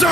Azeroth!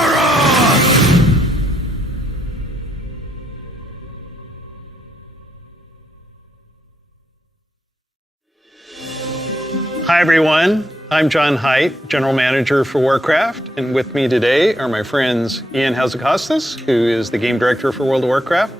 Hi everyone, I'm John Haidt, General Manager for Warcraft, and with me today are my friends Ian Hazacostas, who is the Game Director for World of Warcraft,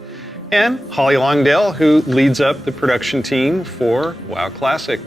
and Holly Longdale, who leads up the production team for WoW Classic.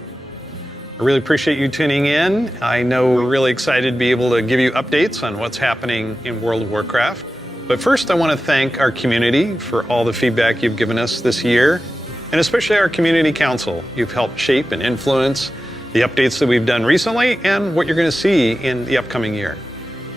I really appreciate you tuning in. I know we're really excited to be able to give you updates on what's happening in World of Warcraft. But first I want to thank our community for all the feedback you've given us this year, and especially our Community Council. You've helped shape and influence the updates that we've done recently and what you're going to see in the upcoming year.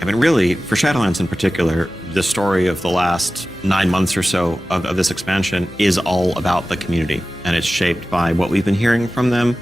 I mean, really, for Shadowlands in particular, the story of the last 9 months or so of this expansion is all about the community, and it's shaped by what we've been hearing from them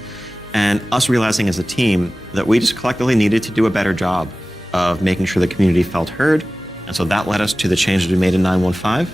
and us realizing as a team that we just collectively needed to do a better job of making sure the community felt heard. And so that led us to the changes we made in 9.15,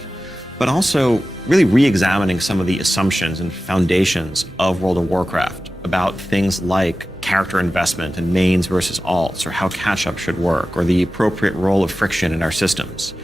but also really re-examining some of the assumptions and foundations of World of Warcraft about things like character investment and mains versus alts, or how catch-up should work, or the appropriate role of friction in our systems.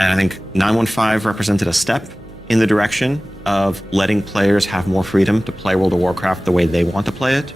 And I think 9.15 represented a step in the direction of letting players have more freedom to play World of Warcraft the way they want to play it.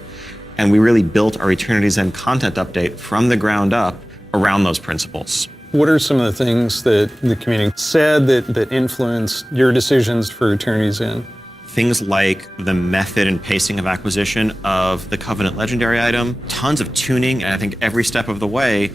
And we really built our Eternity's End content update from the ground up around those principles. What are some of the things that the community said that influenced your decisions for Eternity's End? Things like the method and pacing of acquisition of the Covenant Legendary item, tons of tuning, and I think every step of the way,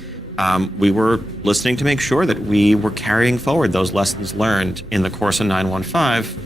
we were listening to make sure that we were carrying forward those lessons learned in the course of 9.15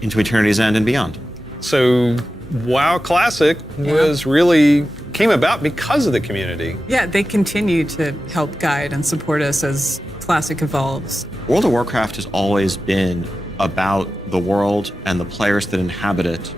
into Eternity's End and beyond. So WoW Classic came about because of the community. Yeah, they continue to help guide and support us as Classic evolves. World of Warcraft has always been about the world and the players that inhabit it.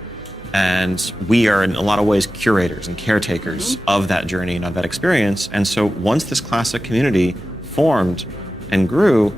And we are in a lot of ways curators and caretakers of that journey and of that experience. And so once this Classic community formed and grew,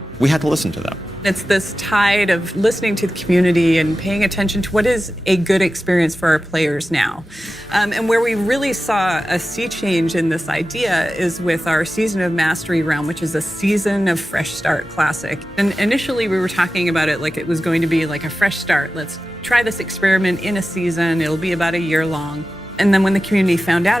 we had to listen to them. It's this tide of listening to the community and paying attention to what is a good experience for our players now. And where we really saw a sea change in this idea is with our Season of Mastery realm, which is a Season of Fresh Start Classic. And initially we were talking about it like it was going to be like a fresh start. Let's try this experiment in a season. It'll be about a year long. And then when the community found out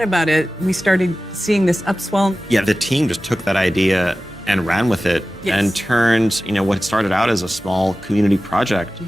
about it, we started seeing this upswell. Yeah, the team just took that idea and ran with it and turned, what started out as a small community project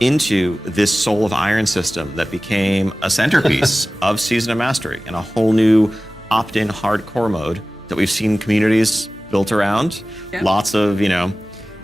into this Soul of Iron system that became a centerpiece of Season of Mastery and a whole new opt-in hardcore mode that we've seen communities built around. Lots of,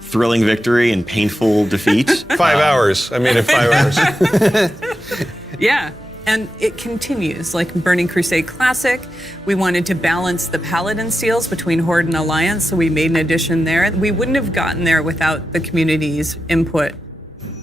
thrilling victory and painful defeat. 5 hours. I made it 5 hours. Yeah. And it continues, like Burning Crusade Classic. We wanted to balance the Paladin seals between Horde and Alliance, so we made an addition there. We wouldn't have gotten there without the community's input.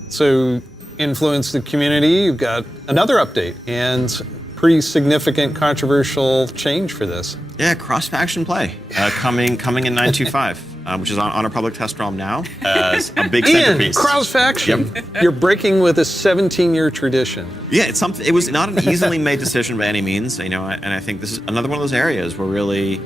So, influence the community, you've got another update, and pretty significant controversial change for this. Yeah, cross-faction play coming in 9.25. Which is on our public test ROM now as a big centerpiece. Ian, cross-faction. Yep. You're breaking with a 17-year tradition. Yeah, it's something. It was not an easily made decision by any means, and I think this is another one of those areas where really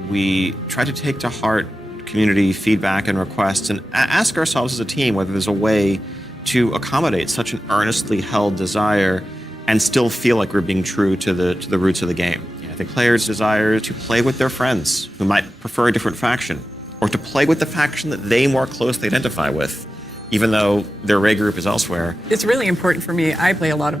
we try to take to heart community feedback and requests and ask ourselves as a team whether there's a way to accommodate such an earnestly held desire and still feel like we're being true to the roots of the game. I think players desire to play with their friends who might prefer a different faction, or to play with the faction that they more closely identify with, even though their raid group is elsewhere. It's really important for me. I play a lot of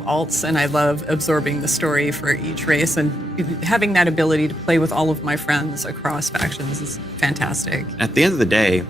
alts, and I love absorbing the story for each race, and having that ability to play with all of my friends across factions is fantastic. At the end of the day,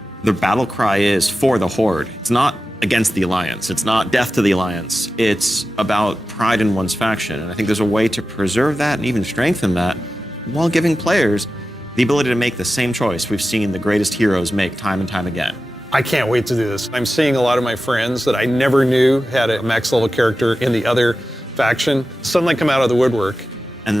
the battle cry is for the Horde. It's not against the Alliance. It's not death to the Alliance. It's about pride in one's faction, and I think there's a way to preserve that and even strengthen that while giving players the ability to make the same choice we've seen the greatest heroes make time and time again. I can't wait to do this. I'm seeing a lot of my friends that I never knew had a max level character in the other faction suddenly come out of the woodwork. And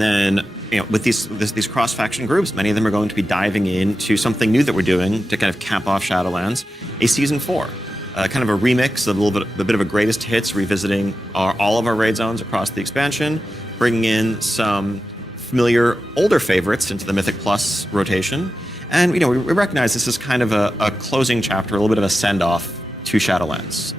then, with these cross-faction groups, many of them are going to be diving into something new that we're doing to kind of cap off Shadowlands, a Season 4. Kind of a remix, a bit of a greatest hits, revisiting all of our raid zones across the expansion, bringing in some familiar older favorites into the Mythic Plus rotation, And we recognize this is kind of a closing chapter, a little bit of a send-off to Shadowlands.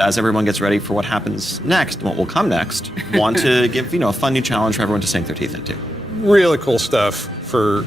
As everyone gets ready for what happens next, and what will come next, want to give a fun new challenge for everyone to sink their teeth into. Really cool stuff for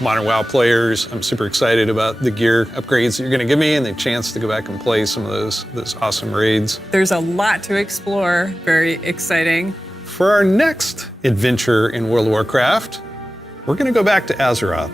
Modern WoW players. I'm super excited about the gear upgrades that you're going to give me and the chance to go back and play some of those awesome raids. There's a lot to explore. Very exciting. For our next adventure in World of Warcraft, we're going to go back to Azeroth.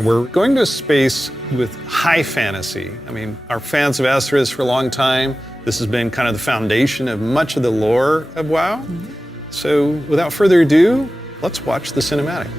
We're going to a space with high fantasy. I mean, our fans have asked for this for a long time. This has been kind of the foundation of much of the lore of WoW. Mm-hmm. So without further ado, let's watch the cinematic.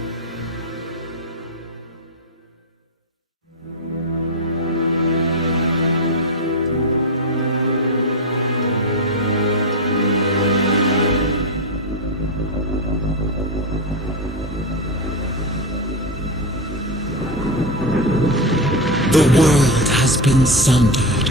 The world has been sundered.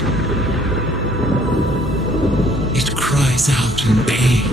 It cries out in pain.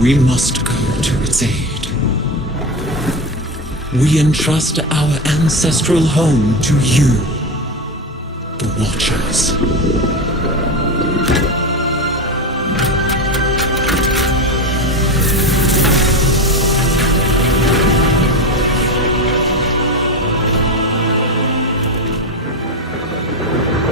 We must go to its aid. We entrust our ancestral home to you, the Watchers.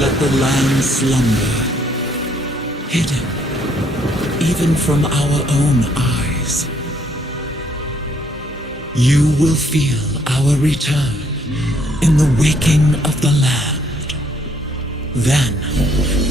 Let the land slumber, hidden even from our own eyes. You will feel our return in the waking of the land. Then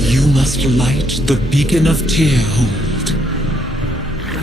you must light the beacon of Tearhold,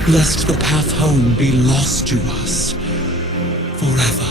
lest the path home be lost to us forever.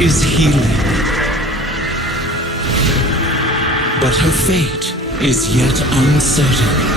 is healing. But her fate is yet uncertain.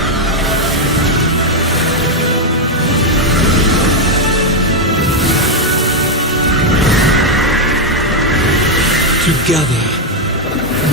Together,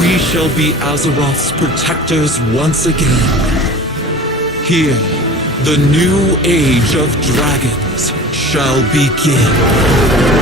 we shall be Azeroth's protectors once again. Here, the new age of dragons shall begin.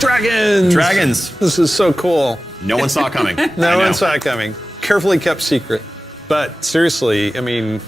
Dragons! Dragons. This is so cool. No one saw it coming. No one saw it coming. Carefully kept secret. But seriously, I mean,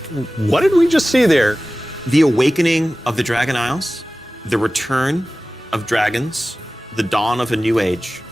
what did we just see there? The awakening of the Dragon Isles, the return of dragons, the dawn of a new age.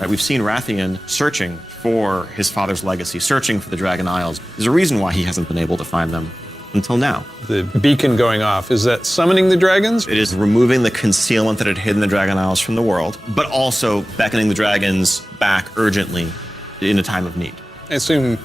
Right, we've seen Rathian searching for his father's legacy, searching for the Dragon Isles. There's a reason why he hasn't been able to find them until now. The beacon going off, is that summoning the dragons? It is removing the concealment that had hidden the Dragon Isles from the world, but also beckoning the dragons back urgently in a time of need. I assume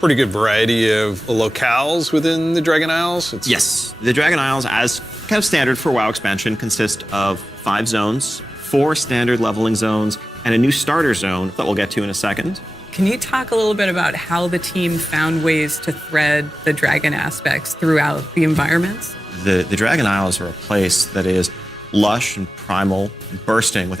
pretty good variety of locales within the Dragon Isles? Yes, the Dragon Isles, as kind of standard for WoW expansion, consist of 5 zones, 4 standard leveling zones, and a new starter zone that we'll get to in a second. Can you talk a little bit about how the team found ways to thread the dragon aspects throughout the environments? The Dragon Isles are a place that is lush and primal, bursting with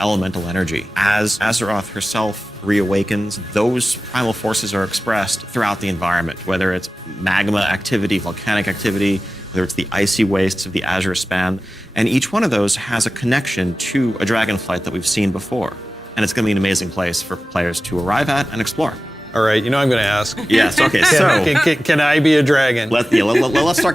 elemental energy. As Azeroth herself reawakens, those primal forces are expressed throughout the environment, whether it's magma activity, volcanic activity, whether it's the icy wastes of the Azure Span, and each one of those has a connection to a dragonflight that we've seen before. And it's going to be an amazing place for players to arrive at and explore. All right, you know I'm going to ask. Yes, okay, so... Can I be a dragon? Let's start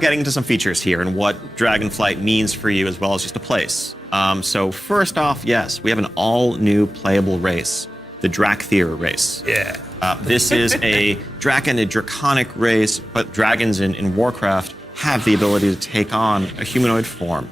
getting into some features here and what Dragonflight means for you as well as just a place. So first off, yes, we have an all-new playable race, the Drakthir race. Yeah. This is a draconic race, but dragons in Warcraft have the ability to take on a humanoid form.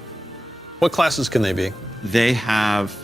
What classes can they be? They have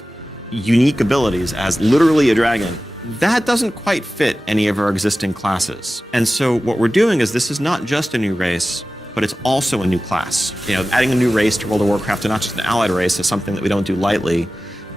unique abilities as literally a dragon. That doesn't quite fit any of our existing classes. And so what we're doing is this is not just a new race, but it's also a new class. You know, adding a new race to World of Warcraft, and not just an allied race, is something that we don't do lightly,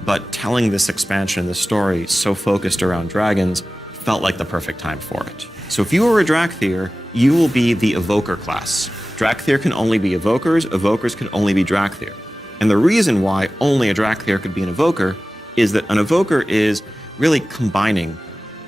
but telling this expansion, this story, so focused around dragons, felt like the perfect time for it. So if you are a Drakthir, you will be the Evoker class. Drakthir can only be Evokers, Evokers can only be Drakthir. And the reason why only a Drakthir could be an Evoker is that an Evoker is really combining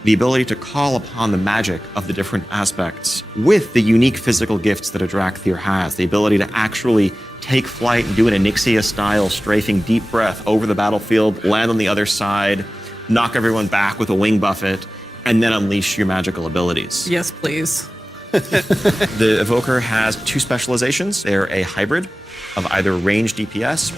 the ability to call upon the magic of the different aspects with the unique physical gifts that a Drakthir has, the ability to actually take flight and do an Onyxia-style strafing deep breath over the battlefield, land on the other side, knock everyone back with a wing buffet, and then unleash your magical abilities. Yes, please. The Evoker has 2 specializations. They're a hybrid of either ranged DPS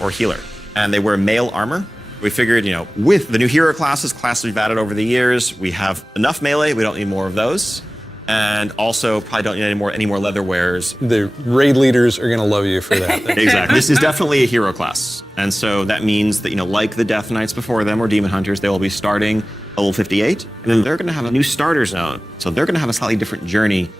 or healer, and they wear mail armor. We figured, you know, with the new hero classes we've added over the years, we have enough melee, we don't need more of those. And also probably don't need any more leather wearers. The raid leaders are going to love you for that. Exactly. This is definitely a hero class. And so that means that, you know, like the Death Knights before them or Demon Hunters, they will be starting level 58. And then they're going to have a new starter zone. So they're going to have a slightly different journey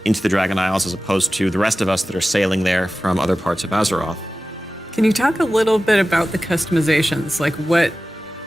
into the Dragon Isles as opposed to the rest of us that are sailing there from other parts of Azeroth. Can you talk a little bit about the customizations? Like what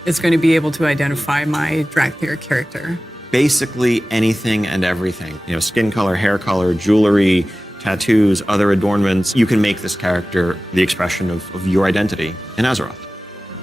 is going to be able to identify my Drakthir character? Basically anything and everything. You know, skin color, hair color, jewelry, tattoos, other adornments. You can make this character the expression of your identity in Azeroth.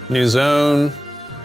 New zone,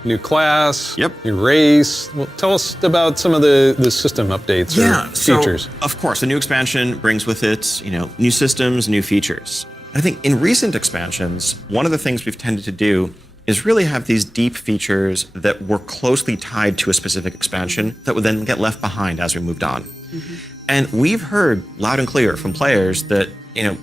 new class, Yep. new race. Well, tell us about some of the system updates or features. So, of course, the new expansion brings with it, you know, new systems, new features. I think in recent expansions, one of the things we've tended to do is really have these deep features that were closely tied to a specific expansion that would then get left behind as we moved on. Mm-hmm. And we've heard loud and clear from players that, you know,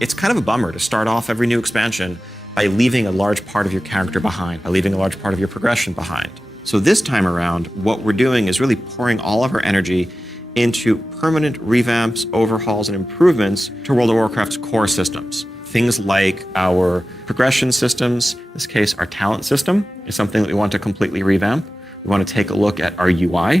it's kind of a bummer to start off every new expansion by leaving a large part of your character behind, by leaving a large part of your progression behind. So this time around, what we're doing is really pouring all of our energy into permanent revamps, overhauls, and improvements to World of Warcraft's core systems. Things like our progression systems, in this case, our talent system is something that we want to completely revamp. We want to take a look at our UI.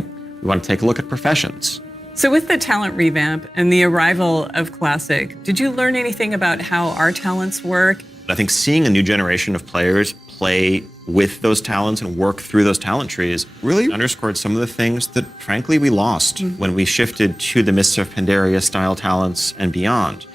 We want to take a look at professions. So with the talent revamp and the arrival of Classic, did you learn anything about how our talents work? I think seeing a new generation of players play with those talents and work through those talent trees really underscored some of the things that, frankly, we lost when we shifted to the Mists of Pandaria style talents and beyond.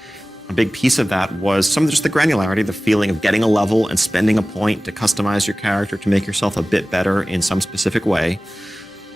A big piece of that was some of just the granularity, the feeling of getting a level and spending a point to customize your character to make yourself a bit better in some specific way.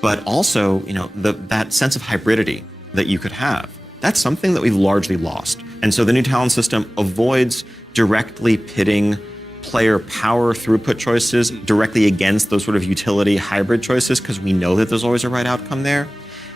But also, that sense of hybridity that you could have. That's something that we've largely lost. And so the new talent system avoids directly pitting player power throughput choices directly against those sort of utility hybrid choices, because we know that there's always a right outcome there.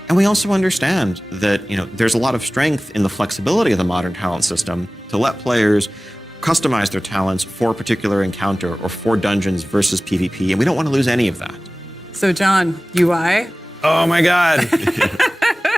And we also understand that there's a lot of strength in the flexibility of the modern talent system to let players customize their talents for a particular encounter or for dungeons versus PvP, and we don't want to lose any of that. So John, UI? Oh my God.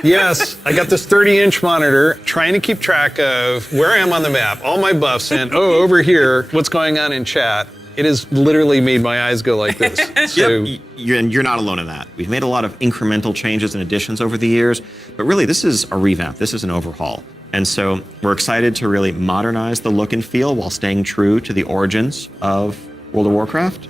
Yes, I got this 30-inch monitor trying to keep track of where I am on the map, all my buffs, and over here, what's going on in chat. It has literally made my eyes go like this. So, You're not alone in that. We've made a lot of incremental changes and additions over the years, but really this is a revamp. This is an overhaul. And so we're excited to really modernize the look and feel while staying true to the origins of World of Warcraft.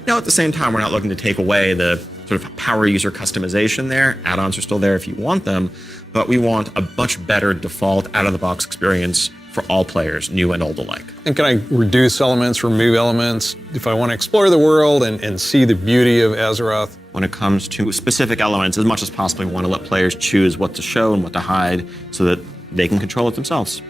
Now, at the same time, we're not looking to take away the sort of power user customization there. Add-ons are still there if you want them, but we want a much better default out-of-the-box experience for all players, new and old alike. and can I reduce elements, remove elements, if I want to explore the world and see the beauty of Azeroth? When it comes to specific elements, as much as possible, we want to let players choose what to show and what to hide so that they can control it themselves.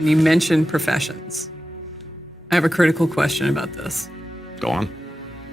You mentioned professions. I have a critical question about this. Go on.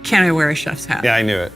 Can I wear a chef's hat? Yeah, I knew it.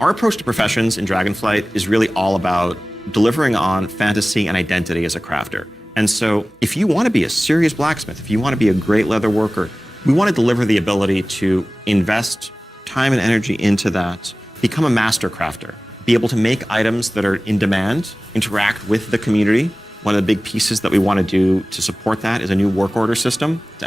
Our approach to professions in Dragonflight is really all about delivering on fantasy and identity as a crafter. And so if you want to be a serious blacksmith, if you want to be a great leather worker, we want to deliver the ability to invest time and energy into that, become a master crafter, be able to make items that are in demand, interact with the community. One of the big pieces that we want to do to support that is a new work order system to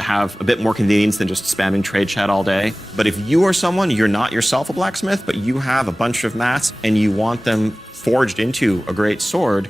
have a bit more convenience than just spamming trade chat all day. But if you are someone, you're not yourself a blacksmith, but you have a bunch of mats and you want them forged into a great sword,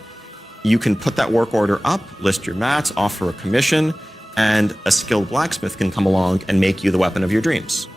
you can put that work order up, list your mats, offer a commission, and a skilled blacksmith can come along and make you the weapon of your dreams.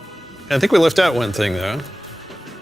I think we left out one thing, though. You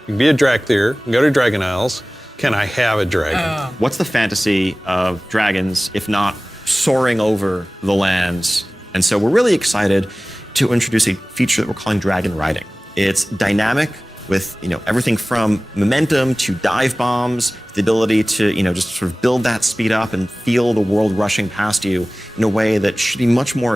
can be a Drakthir, go to Dragon Isles. Can I have a dragon? What's the fantasy of dragons, if not soaring over the lands? And so we're really excited to introduce a feature that we're calling dragon riding. It's dynamic with everything from momentum to dive bombs, the ability to just sort of build that speed up and feel the world rushing past you in a way that should be much more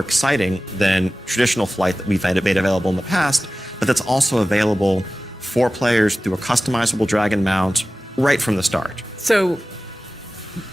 exciting than traditional flight that we've made available in the past, but that's also available for players through a customizable dragon mount right from the start. So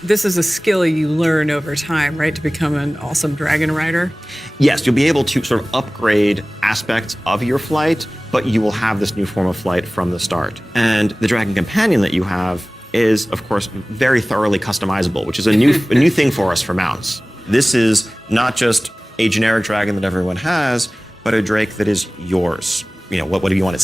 this is a skill you learn over time, right, to become an awesome dragon rider? Yes, you'll be able to sort of upgrade aspects of your flight, but you will have this new form of flight from the start. And the dragon companion that you have is, of course, very thoroughly customizable, which is a new thing for us for mounts. This is not just a generic dragon that everyone has, but a drake that is yours. What do you want its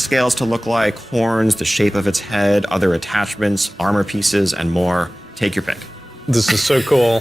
scales to look like, horns, the shape of its head, other attachments, armor pieces, and more. Take your pick. This is so cool.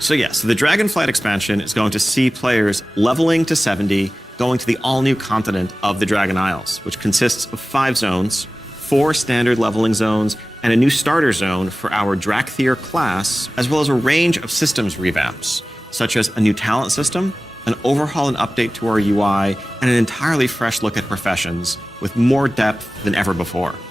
So the Dragonflight expansion is going to see players leveling to 70, going to the all-new continent of the Dragon Isles, which consists of 5 zones, 4 standard leveling zones, and a new starter zone for our Drakthir class, as well as a range of systems revamps, such as a new talent system, an overhaul and update to our UI, and an entirely fresh look at professions with more depth than ever before.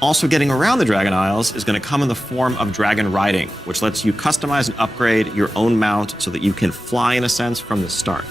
Also getting around the Dragon Isles is going to come in the form of dragon riding, which lets you customize and upgrade your own mount so that you can fly in a sense from the start.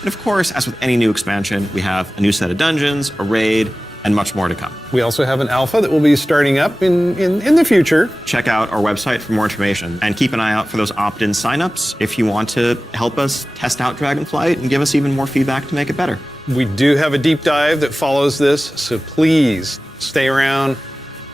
And of course, as with any new expansion, we have a new set of dungeons, a raid, and much more to come. We also have an alpha that will be starting up in the future. Check out our website for more information and keep an eye out for those opt-in signups if you want to help us test out Dragonflight and give us even more feedback to make it better. We do have a deep dive that follows this, so please stay around.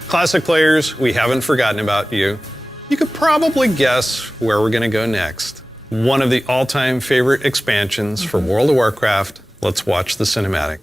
Classic players, we haven't forgotten about you. You could probably guess where we're going to go next. One of the all-time favorite expansions for World of Warcraft. Let's watch the cinematic.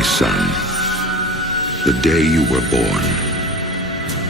My son, the day you were born,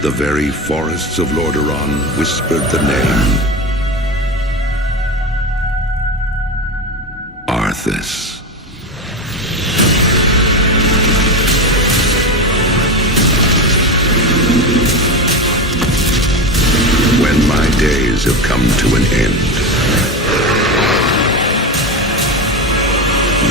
the very forests of Lordaeron whispered the name Arthas. When my days have come to an end,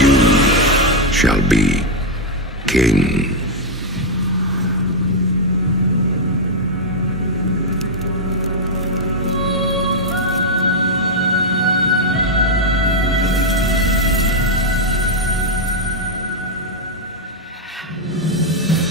you shall be king.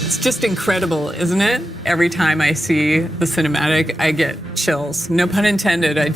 It's just incredible, isn't it? Every time I see the cinematic, I get chills. No pun intended, I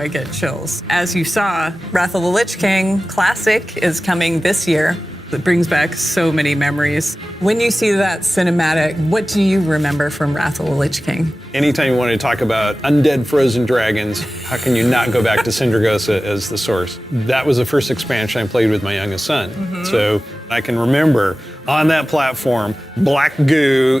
get chills. As you saw, Wrath of the Lich King Classic is coming this year. It brings back so many memories. When you see that cinematic, what do you remember from Wrath of the Lich King? Anytime you want to talk about undead frozen dragons, how can you not go back to Sindragosa as the source? That was the first expansion I played with my youngest son. So I can remember on that platform, black goo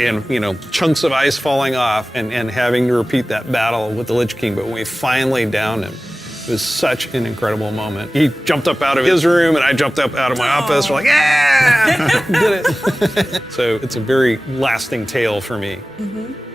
and chunks of ice falling off and having to repeat that battle with the Lich King. But when we finally downed him, it was such an incredible moment. He jumped up out of his room and I jumped up out of my office. We're like, yeah, did it. So it's a very lasting tale for me.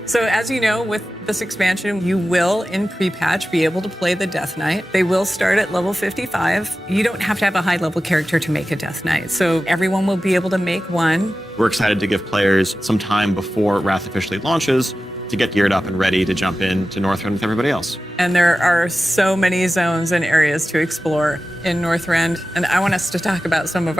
So as you know, with this expansion, you will, in pre-patch, be able to play the Death Knight. They will start at level 55. You don't have to have a high-level character to make a Death Knight, so everyone will be able to make one. We're excited to give players some time before Wrath officially launches to get geared up and ready to jump into Northrend with everybody else. And there are so many zones and areas to explore in Northrend, and I want us to talk about some of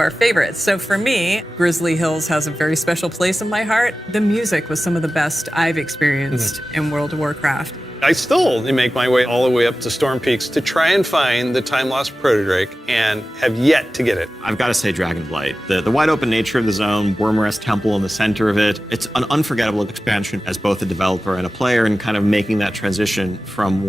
our favorites. So for me, Grizzly Hills has a very special place in my heart. The music was some of the best I've experienced in World of Warcraft. I still make my way all the way up to Storm Peaks to try and find the time-lost Protodrake and have yet to get it. I've got to say Dragonblight. The wide open nature of the zone, Wormrest Temple in the center of it, it's an unforgettable expansion as both a developer and a player and kind of making that transition from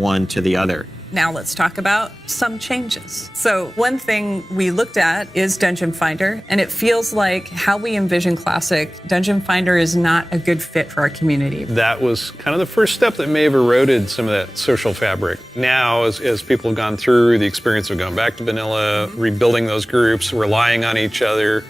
one to the other. Now let's talk about some changes. So one thing we looked at is Dungeon Finder, and it feels like how we envision Classic, Dungeon Finder is not a good fit for our community. That was kind of the first step that may have eroded some of that social fabric. Now, as people have gone through the experience of going back to vanilla, rebuilding those groups, relying on each other,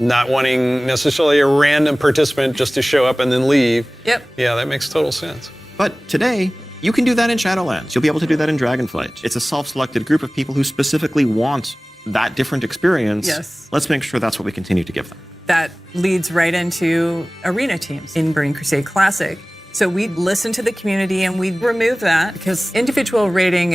not wanting necessarily a random participant just to show up and then leave. Yep. Yeah, that makes total sense. But today, you can do that in Shadowlands. You'll be able to do that in Dragonflight. It's a self-selected group of people who specifically want that different experience. Yes. Let's make sure that's what we continue to give them. That leads right into arena teams in Burning Crusade Classic. So we listen to the community and we remove that because individual rating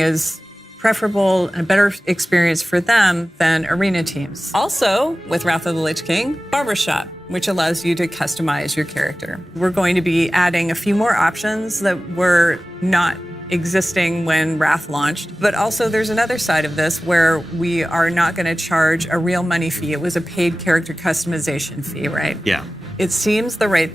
is preferable and a better experience for them than arena teams. Also, with Wrath of the Lich King, Barbershop, which allows you to customize your character. We're going to be adding a few more options that were not existing when Wrath launched, but also there's another side of this where we are not going to charge a real money fee. It was a paid character customization fee, right? Yeah. It seems the right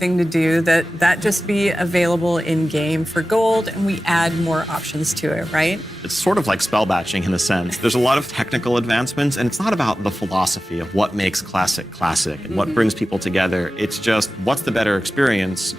thing to do that just be available in-game for gold and we add more options to it, right? It's sort of like spell batching in a sense. There's a lot of technical advancements and it's not about the philosophy of what makes Classic classic and what brings people together. It's just what's the better experience,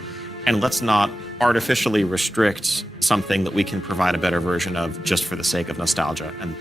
and let's not artificially restrict something that we can provide a better version of just for the sake of nostalgia. And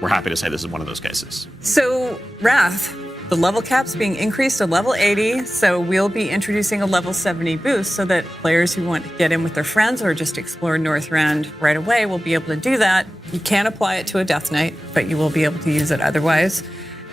we're happy to say this is one of those cases. So Wrath, the level cap's being increased to level 80, so we'll be introducing a level 70 boost so that players who want to get in with their friends or just explore Northrend right away will be able to do that. You can't apply it to a Death Knight, but you will be able to use it otherwise.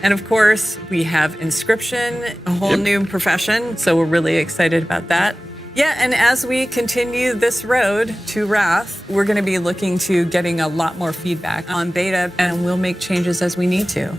And of course, we have Inscription, a whole new profession, so we're really excited about that. Yeah, and as we continue this road to Wrath, we're going to be looking to getting a lot more feedback on beta, and we'll make changes as we need to.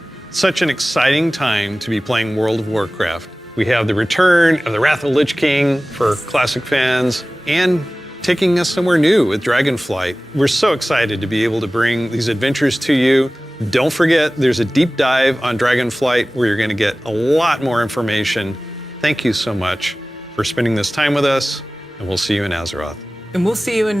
Such an exciting time to be playing World of Warcraft. We have the return of the Wrath of the Lich King for Classic fans and taking us somewhere new with Dragonflight. We're so excited to be able to bring these adventures to you. Don't forget, there's a deep dive on Dragonflight where you're going to get a lot more information. Thank you so much for spending this time with us, and we'll see you in Azeroth. And we'll see you in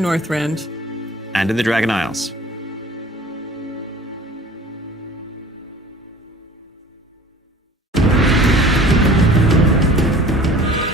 Northrend. And in the Dragon Isles.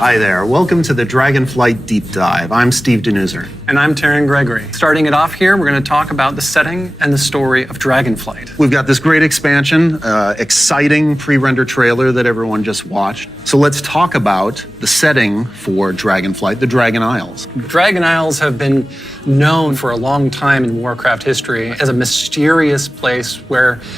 Hi there. Welcome to the Dragonflight Deep Dive. I'm Steve Denuser. And I'm Taryn Gregory. Starting it off here, we're going to talk about the setting and the story of Dragonflight. We've got this great expansion, exciting pre-render trailer that everyone just watched. So let's talk about the setting for Dragonflight, the Dragon Isles. Dragon Isles have been known for a long time in Warcraft history as a mysterious place where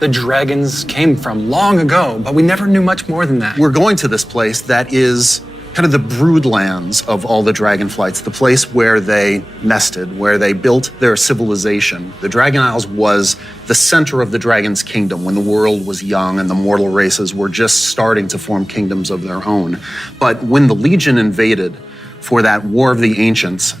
the dragons came from long ago, but we never knew much more than that. We're going to this place that is kind of the broodlands of all the Dragonflights, the place where they nested, where they built their civilization. The Dragon Isles was the center of the Dragon's kingdom when the world was young and the mortal races were just starting to form kingdoms of their own. But when the Legion invaded for that War of the Ancients,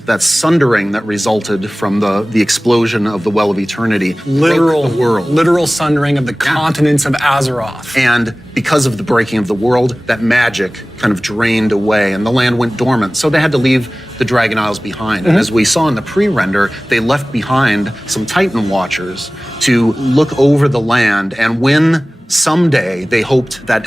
that sundering that resulted from the explosion of the Well of Eternity, broke the world. Literal sundering of the continents of Azeroth. And because of the breaking of the world, that magic kind of drained away and the land went dormant. So they had to leave the Dragon Isles behind. And as we saw in the pre-render, they left behind some Titan Watchers to look over the land. And when someday they hoped that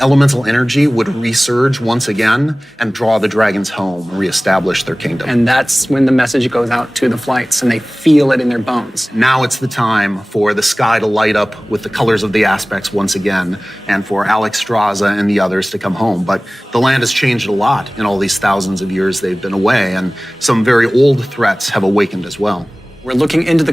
elemental energy would resurge once again and draw the dragons home and reestablish their kingdom. And that's when the message goes out to the flights and they feel it in their bones. Now it's the time for the sky to light up with the colors of the aspects once again, and for Alex Straza and the others to come home. But the land has changed a lot in all these thousands of years they've been away, and some very old threats have awakened as well. We're looking into the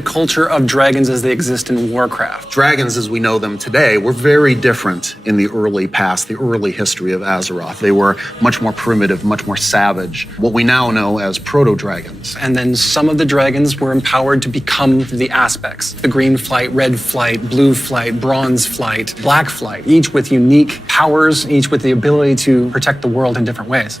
culture of dragons as they exist in Warcraft. Dragons as we know them today were very different in the early past, the early history of Azeroth. They were much more primitive, much more savage, what we now know as proto-dragons. And then some of the dragons were empowered to become the aspects. The green flight, red flight, blue flight, bronze flight, black flight, each with unique powers, each with the ability to protect the world in different ways.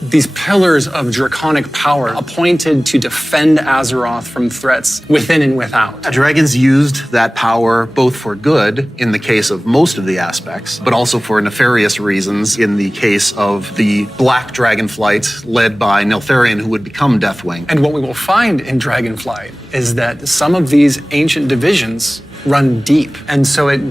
These pillars of draconic power appointed to defend Azeroth from threats within and without. Dragons used that power both for good in the case of most of the aspects, but also for nefarious reasons in the case of the Black Dragonflight led by Neltharion, who would become Deathwing. And what we will find in Dragonflight is that some of these ancient divisions run deep. And so it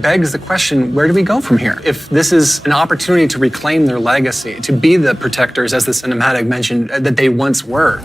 begs the question, where do we go from here? If this is an opportunity to reclaim their legacy, to be the protectors, as the cinematic mentioned, that they once were.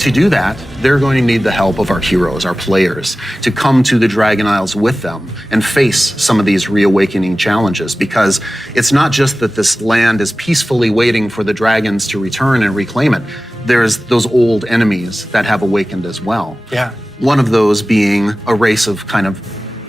To do that, they're going to need the help of our heroes, our players, to come to the Dragon Isles with them and face some of these reawakening challenges, because it's not just that this land is peacefully waiting for the dragons to return and reclaim it. There's those old enemies that have awakened as well. Yeah. One of those being a race of kind of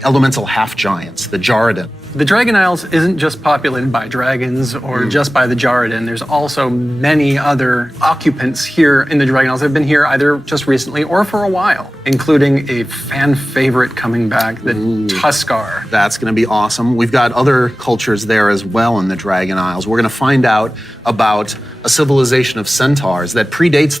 elemental half-giants, the Jarradin. The Dragon Isles isn't just populated by dragons or just by the Jarradin. There's also many other occupants here in the Dragon Isles that have been here either just recently or for a while, including a fan favorite coming back, the Tuskar. That's going to be awesome. We've got other cultures there as well in the Dragon Isles. We're going to find out about a civilization of centaurs that predates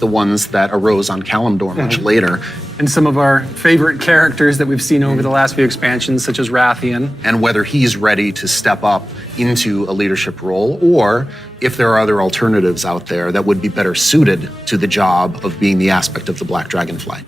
the ones that arose on Kalimdor much later. And some of our favorite characters that we've seen over the last few expansions, such as Rathian. And whether he's ready to step up into a leadership role, or if there are other alternatives out there that would be better suited to the job of being the aspect of the Black Dragonflight.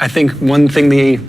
I think one thing the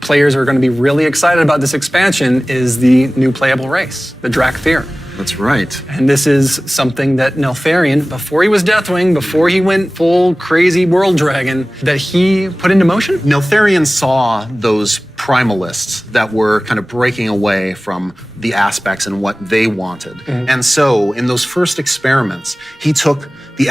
players are going to be really excited about this expansion is the new playable race, the Drakthir. That's right. And this is something that Neltharion, before he was Deathwing, before he went full crazy world dragon, that he put into motion. Neltharion saw those primalists that were kind of breaking away from the aspects and what they wanted. And so in those first experiments, he took the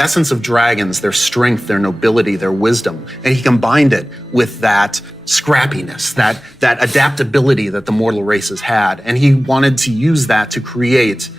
essence of dragons, their strength, their nobility, their wisdom, and he combined it with that scrappiness, that adaptability that the mortal races had. And he wanted to use that to create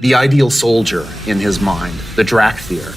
the ideal soldier in his mind, the Drakthir.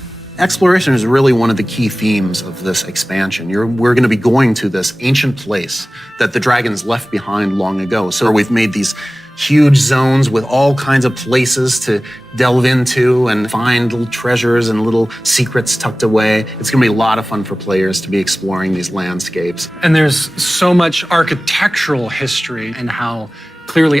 Exploration is really one of the key themes of this expansion. We're going to be going to this ancient place that the dragons left behind long ago. So we've made these huge zones with all kinds of places to delve into and find little treasures and little secrets tucked away. It's going to be a lot of fun for players to be exploring these landscapes. And there's so much architectural history and how clearly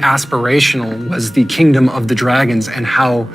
aspirational was the kingdom of the dragons and how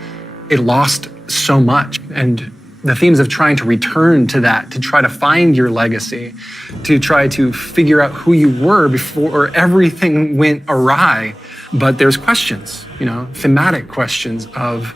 it lost so much. And the themes of trying to return to that, to try to find your legacy, to try to figure out who you were before everything went awry. But there's questions, thematic questions of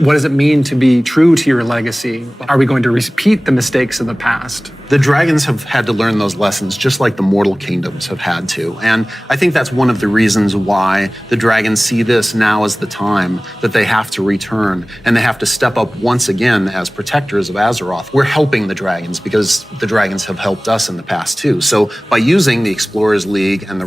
What does it mean to be true to your legacy? Are we going to repeat the mistakes of the past? The dragons have had to learn those lessons just like the mortal kingdoms have had to. And I think that's one of the reasons why the dragons see this now as the time that they have to return and they have to step up once again as protectors of Azeroth. We're helping the dragons because the dragons have helped us in the past too. So by using the Explorers League and the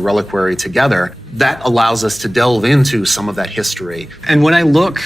Reliquary together, that allows us to delve into some of that history. And when I look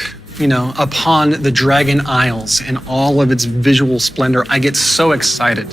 upon the Dragon Isles and all of its visual splendor, I get so excited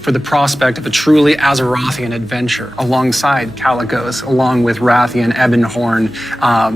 for the prospect of a truly Azerothian adventure alongside Calicos, along with Rathian, Ebonhorn,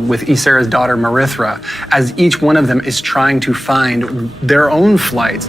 with Ysera's daughter Marithra, as each one of them is trying to find their own flight.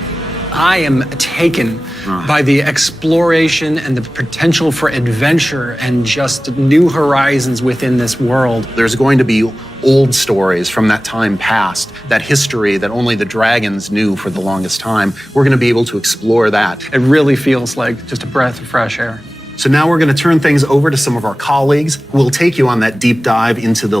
I am taken by the exploration and the potential for adventure and just new horizons within this world. There's going to be old stories from that time past, that history that only the dragons knew for the longest time. We're going to be able to explore that. It really feels like just a breath of fresh air. So now we're going to turn things over to some of our colleagues who will take you on that deep dive into the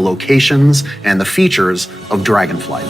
locations and the features of Dragonflight.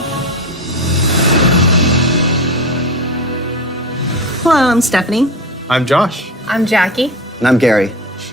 Hello, I'm Stephanie. I'm Josh. I'm Jackie. And I'm Gary.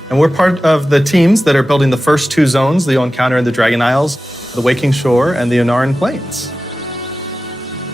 And we're part of the teams that are building the first two zones that you'll encounter in the Dragon Isles, the Waking Shore and the Onaran Plains.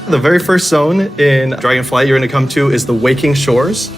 The very first zone in Dragonflight you're going to come to is the Waking Shores.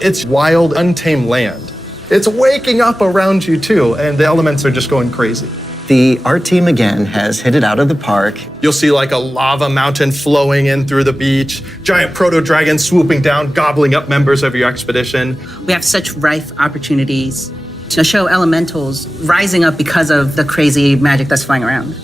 It's wild, untamed land. It's waking up around you too, and the elements are just going crazy. The art team again has hit it out of the park. You'll see like a lava mountain flowing in through the beach, giant proto-dragons swooping down, gobbling up members of your expedition. We have such rife opportunities to show elementals rising up because of the crazy magic that's flying around.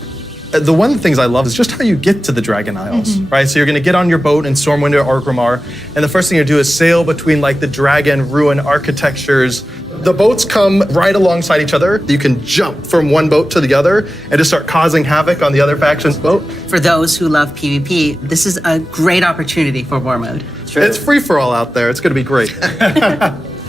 The one of the things I love is just how you get to the Dragon Isles, right? So you're going to get on your boat in Stormwind or Orgrimmar, and the first thing you do is sail between like the dragon ruin architectures. The boats come right alongside each other. You can jump from one boat to the other and just start causing havoc on the other faction's boat. For those who love PvP, this is a great opportunity for War Mode. It's free for all out there. It's going to be great.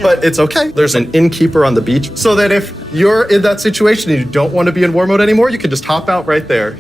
But it's okay. There's an innkeeper on the beach so that if you're in that situation and you don't want to be in war mode anymore, you can just hop out right there.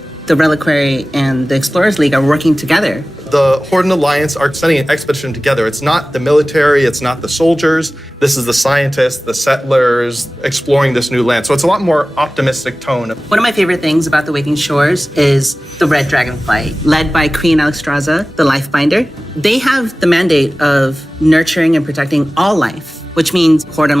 The Reliquary and the Explorers League are working together. The Horde and Alliance are sending an expedition together. It's not the military, it's not the soldiers. This is the scientists, the settlers exploring this new land. So it's a lot more optimistic tone. One of my favorite things about the Waking Shores is the Red Dragonflight, led by Queen Alexstrasza, the Lifebinder. They have the mandate of nurturing and protecting all life, which means Horde and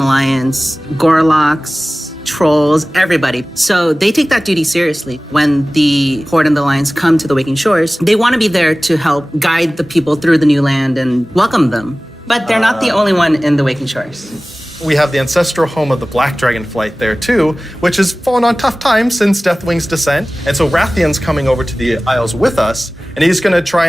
Alliance, Gorloks, trolls, everybody. So they take that duty seriously. When the Horde and the Alliance come to the Waking Shores, they want to be there to help guide the people through the new land and welcome them. But they're not the only one in the Waking Shores. We have the ancestral home of the Black Dragonflight there too, which has fallen on tough times since Deathwing's descent. And so Rathian's coming over to the Isles with us, and he's going to try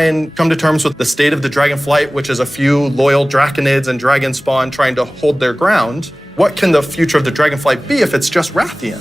and come to terms with the state of the Dragonflight, which is a few loyal Draconids and Dragon Spawn trying to hold their ground. What can the future of the Dragonflight be if it's just Rathian?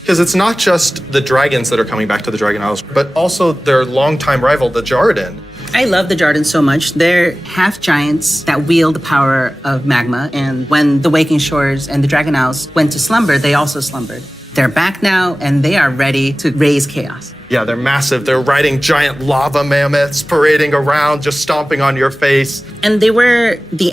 Because it's not just the dragons that are coming back to the Dragon Isles, but also their longtime rival, the Jarden. I love the Jarden so much. They're half giants that wield the power of magma. And when the Waking Shores and the Dragon Isles went to slumber, they also slumbered. They're back now, and they are ready to raise chaos. Yeah, they're massive. They're riding giant lava mammoths, parading around, just stomping on your face. And they were the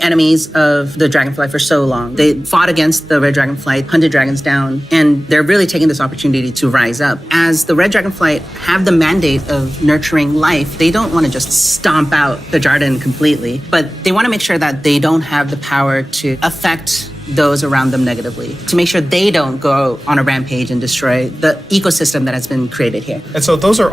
enemies of the Dragonflight for so long. They fought against the Red Dragonflight, hunted dragons down, and they're really taking this opportunity to rise up. As the Red Dragonflight have the mandate of nurturing life, they don't want to just stomp out the Jarden completely, but they want to make sure that they don't have the power to affect those around them negatively, to make sure they don't go on a rampage and destroy the ecosystem that has been created here. And so those are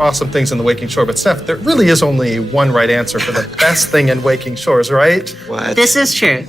awesome things in the Waking Shore, but Steph, there really is only one right answer for the best thing in Waking Shores, right? What? This is true.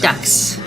Ducks.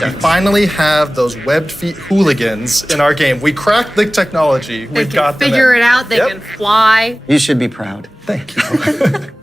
We finally have those webbed feet hooligans in our game. We cracked the technology. They We've got them figure in. it out. They Yep. can fly. You should be proud. Thank you.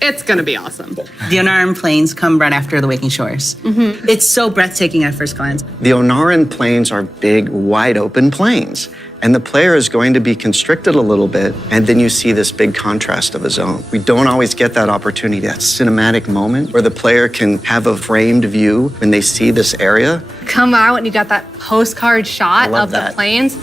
It's going to be awesome. The Onaran Plains come right after the Waking Shores. It's so breathtaking at first glance. The Onaran Plains are big, wide open plains, and the player is going to be constricted a little bit, and then you see this big contrast of a zone. We don't always get that opportunity, that cinematic moment where the player can have a framed view when they see this area. Come out and you got that postcard shot love of that. the plains.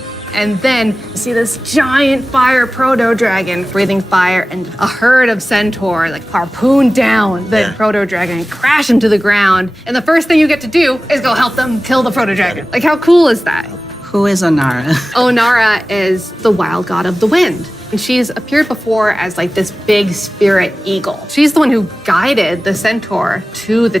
And then you see this giant fire proto-dragon breathing fire, and a herd of centaur like harpoon down the proto-dragon and crash into the ground. And the first thing you get to do is go help them kill the proto-dragon. Like, how cool is that? Who is Onara? Onara is the wild god of the wind. And she's appeared before as like this big spirit eagle. She's the one who guided the centaur to the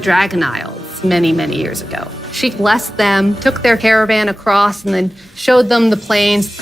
Dragon Isles many, many years ago. She blessed them, took their caravan across, and then showed them the plains.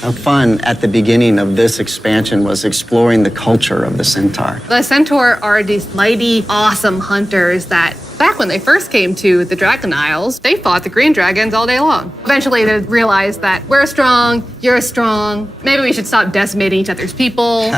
How fun at the beginning of this expansion was exploring the culture of the centaur. The centaur are these mighty, awesome hunters that back when they first came to the Dragon Isles, they fought the green dragons all day long. Eventually, they realized that we're strong, you're strong. Maybe we should stop decimating each other's people.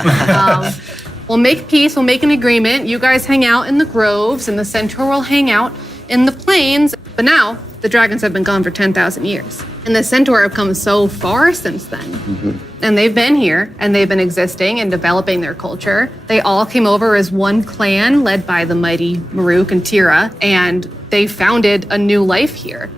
We'll make peace, we'll make an agreement. You guys hang out in the groves, and the centaur will hang out in the plains. But now, the dragons have been gone for 10,000 years. And the centaur have come so far since then. And they've been here, and they've been existing and developing their culture. They all came over as one clan led by the mighty Maruk and Tira, and they founded a new life here.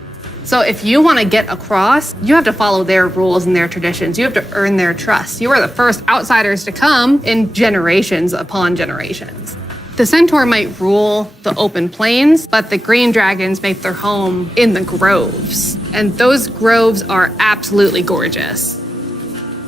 So if you want to get across, you have to follow their rules and their traditions. You have to earn their trust. You are the first outsiders to come in generations upon generations. The centaur might rule the open plains, but the green dragons make their home in the groves. And those groves are absolutely gorgeous.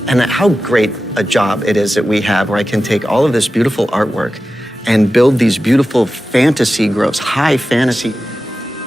And how great a job it is that we have where I can take all of this beautiful artwork and build these beautiful fantasy groves, high fantasy.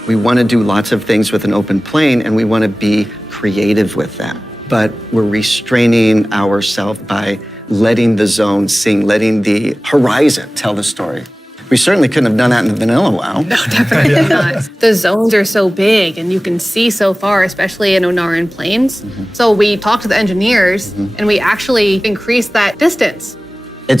We want to do lots of things with an open plain, and we want to be creative with them. But we're restraining ourselves by letting the zone sing, letting the horizon tell the story. We certainly couldn't have done that in the vanilla WoW. No, definitely not. The zones are so big, and you can see so far, especially in Onaran Plains. So we talked to the engineers, and we actually increased that distance. It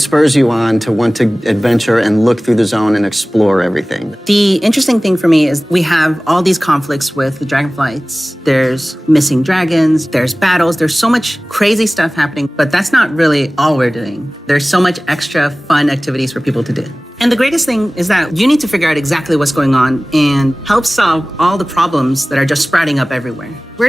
spurs you on to want to adventure and look through the zone and explore everything. The interesting thing for me is we have all these conflicts with the dragonflights. There's missing dragons, there's battles, there's so much crazy stuff happening, but that's not really all we're doing. There's so much extra fun activities for people to do. And the greatest thing is that you need to figure out exactly what's going on and help solve all the problems that are just sprouting up everywhere. We're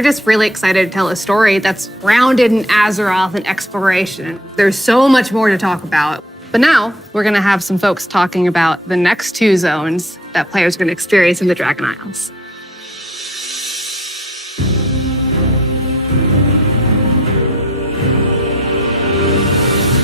just really excited to tell a story that's grounded in Azeroth and exploration. There's so much more to talk about. But now we're going to have some folks talking about the next two zones that players are going to experience in the Dragon Isles.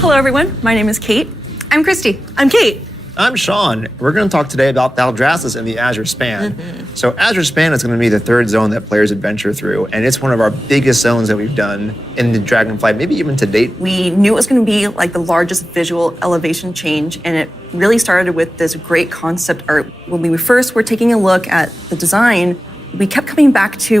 Hello, everyone. My name is Kate. I'm Christy. I'm Kate. I'm Sean. We're going to talk today about Thaldraszus and the Azure Span. So Azure Span is going to be the third zone that players adventure through, and it's one of our biggest zones that we've done in the Dragonflight, maybe even to date. We knew it was going to be like the largest visual elevation change, and it really started with this great concept art. When we first were taking a look at the design, we kept coming back to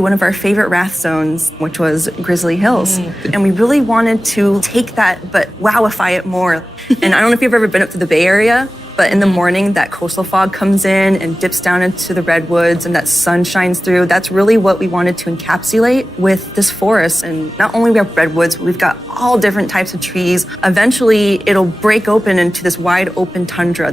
one of our favorite Wrath zones, which was Grizzly Hills. And we really wanted to take that, but wowify it more. And I don't know if you've ever been up to the Bay Area, but in the morning, that coastal fog comes in and dips down into the redwoods and that sun shines through. That's really what we wanted to encapsulate with this forest. And not only we have redwoods, but we've got all different types of trees. Eventually, it'll break open into this wide open tundra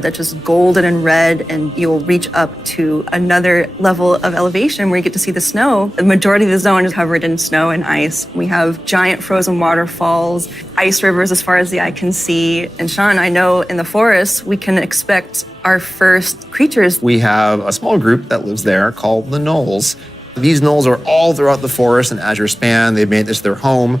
that's just golden and red, and you'll reach up to another level of elevation where you get to see the snow. The majority of the zone is covered in snow and ice. We have giant frozen waterfalls, ice rivers as far as the eye can see. And Sean, I know in the forest, we can expect our first creatures. We have a small group that lives there called the Gnolls. These gnolls are all throughout the forest and Azure Span. They've made this their home.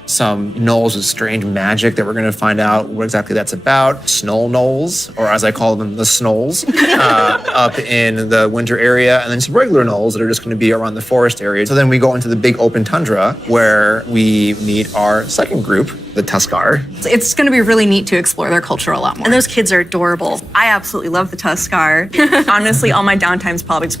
Some gnolls with strange magic that we're going to find out what exactly that's about. Snow gnolls, or as I call them, the snolls, up in the winter area. And then some regular gnolls that are just going to be around the forest area. So then we go into the big open tundra where we meet our second group, the Tuskar. It's going to be really neat to explore their culture a lot more. And those kids are adorable. I absolutely love the Tuskar. Honestly, all my downtime's probably just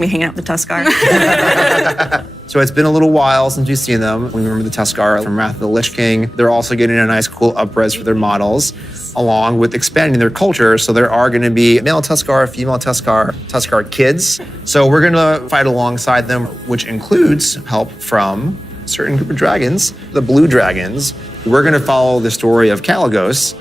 me hanging out with the Tuskar. So it's been a little while since we've seen them. We remember the Tuskar from Wrath of the Lich King. They're also getting a nice, cool up-res for their models, along with expanding their culture. So there are going to be male Tuskar, female Tuskar, Tuskar kids. So we're going to fight alongside them, which includes help from a certain group of dragons, the blue dragons. We're going to follow the story of Kalagos,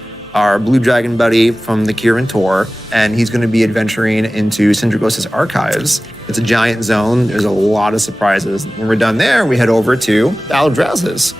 our blue dragon buddy from the Kirin Tor, and he's going to be adventuring into Sindragos's archives. It's a giant zone. There's a lot of surprises. When we're done there, we head over to Aldraz's.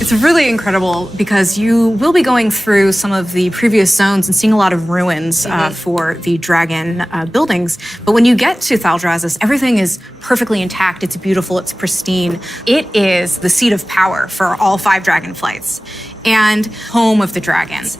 It's really incredible because you will be going through some of the previous zones and seeing a lot of ruins for the dragon buildings. But when you get to Thaldrazis, everything is perfectly intact. It's beautiful. It's pristine. It is the seat of power for all 5 dragon flights and home of the dragons.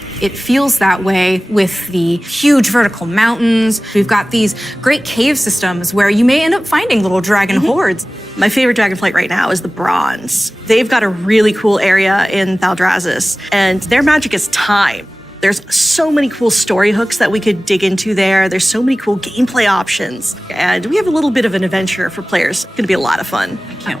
It feels that way with the huge vertical mountains. We've got these great cave systems where you may end up finding little dragon hordes. My favorite dragonflight right now is the Bronze. They've got a really cool area in Thaldrazis, and their magic is time. There's so many cool story hooks that we could dig into there. There's so many cool gameplay options. And we have a little bit of an adventure for players. It's gonna be a lot of fun. Can't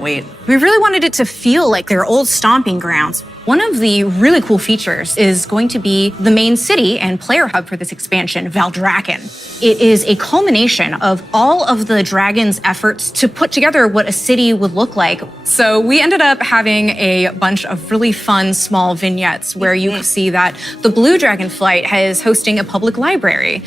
wait. We really wanted it to feel like their old stomping grounds. One of the really cool features is going to be the main city and player hub for this expansion, Valdraken. It is a culmination of all of the dragon's efforts to put together what a city would look like. So we ended up having a bunch of really fun small vignettes where you can see that the blue dragonflight is hosting a public library,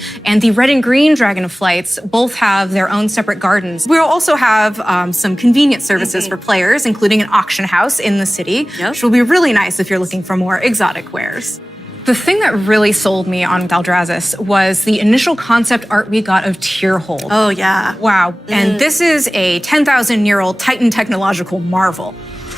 and the red and green dragonflights both have their own separate gardens. We'll also have some convenience services for players, including an auction house in the city, which will be really nice if you're looking for more exotic wares. The thing that really sold me on Thaldrazis was the initial concept art we got of Tierhold. Oh, yeah. Wow. And this is a 10,000-year-old Titan technological marvel.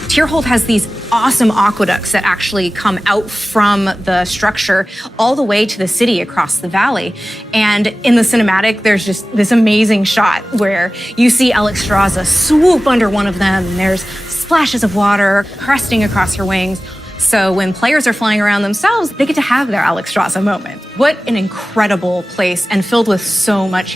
Tierhold has these awesome aqueducts that actually come out from the structure all the way to the city across the valley. And in the cinematic, there's just this amazing shot where you see Alexstrasza swoop under one of them, and there's splashes of water cresting across her wings. So when players are flying around themselves, they get to have their Alexstrasza moment. What an incredible place, and filled with so much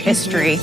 history.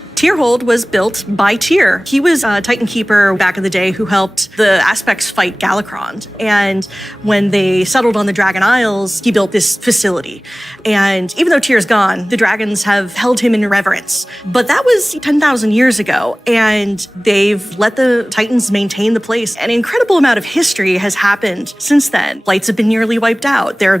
Tierhold was built by Tyr. He was a Titan Keeper back in the day who helped the Aspects fight Galakrond. And when they settled on the Dragon Isles, he built this facility. And even though Tyr's gone, the dragons have held him in reverence. But that was 10,000 years ago, and they've let the Titans maintain the place. An incredible amount of history has happened since then. Lights have been nearly wiped out. There have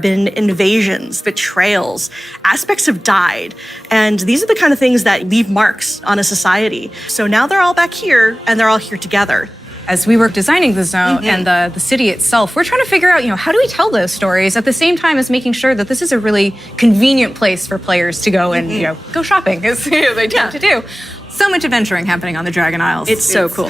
been invasions, betrayals. Aspects have died. And these are the kind of things that leave marks on a society. So now they're all back here, and they're all here together. As we were designing the zone and the city itself, we're trying to figure out, how do we tell those stories at the same time as making sure that this is a really convenient place for players to go and, go shopping, as they tend to do. So much adventuring happening on the Dragon Isles. It's so cool.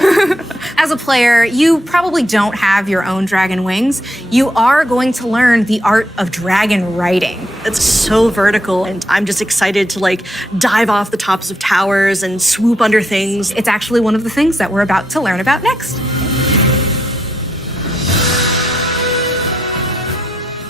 As a player, you probably don't have your own dragon wings. You are going to learn the art of dragon riding. It's so vertical, and I'm just excited to dive off the tops of towers and swoop under things. It's actually one of the things that we're about to learn about next.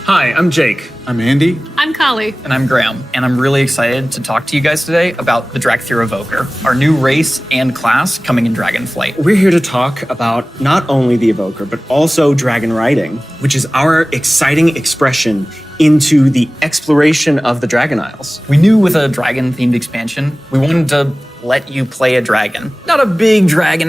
Hi, I'm Jake. I'm Andy. I'm Kali. And I'm Graham. And I'm really excited to talk to you guys today about the Dracthyr Evoker, our new race and class coming in Dragonflight. We're here to talk about not only the Evoker, but also dragon riding, which is our exciting expression into the exploration of the Dragon Isles. We knew with a dragon-themed expansion, we wanted to let you play a dragon. Not a big dragon,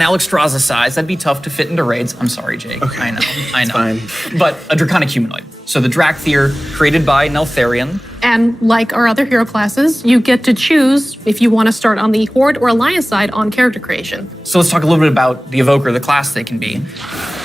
Alexstrasza size. That'd be tough to fit into raids. I'm sorry, Jake. Okay. I know. It's fine. But a draconic humanoid. So the Dracthyr, created by Neltharion. And like our other hero classes, you get to choose if you want to start on the Horde or Alliance side on character creation. So let's talk a little bit about the Evoker, the class they can be.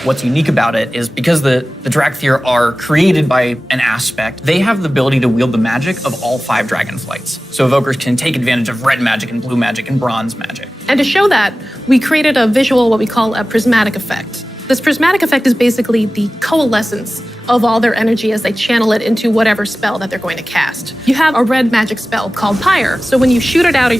What's unique about it is because the Dracthyr are created by an aspect, they have the ability to wield the magic of all 5 dragon flights. So Evokers can take advantage of red magic and blue magic and bronze magic. And to show that, we created a visual, what we call a prismatic effect. This prismatic effect is basically the coalescence of all their energy as they channel it into whatever spell that they're going to cast. You have a red magic spell called Pyre. So when you shoot it out of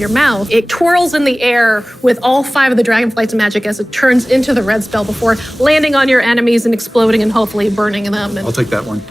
your mouth, it twirls in the air with all 5 of the Dragonflight's magic as it turns into the red spell before landing on your enemies and exploding and hopefully burning them. I'll take that one.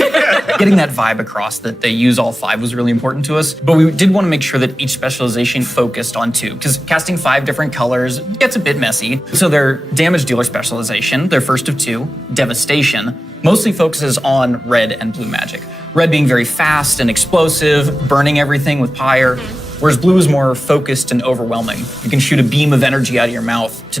Getting that vibe across that they use all 5 was really important to us, but we did want to make sure that each specialization focused on 2, because casting 5 different colors gets a bit messy. So their damage dealer specialization, their first of 2, Devastation, mostly focuses on red and blue magic. Red being very fast and explosive, burning everything with Pyre. whereas blue is more focused and overwhelming. You can shoot a beam of energy out of your mouth to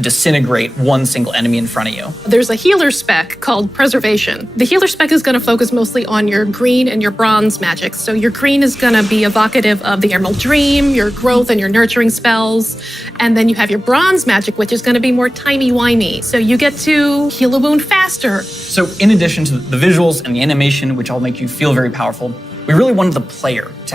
disintegrate one single enemy in front of you. There's a healer spec called Preservation. The healer spec is going to focus mostly on your green and your bronze magic. So your green is going to be evocative of the Emerald Dream, your growth and your nurturing spells. And then you have your bronze magic, which is going to be more timey-wimey. So you get to heal a wound faster. So in addition to the visuals and the animation, which all make you feel very powerful, we really wanted the player to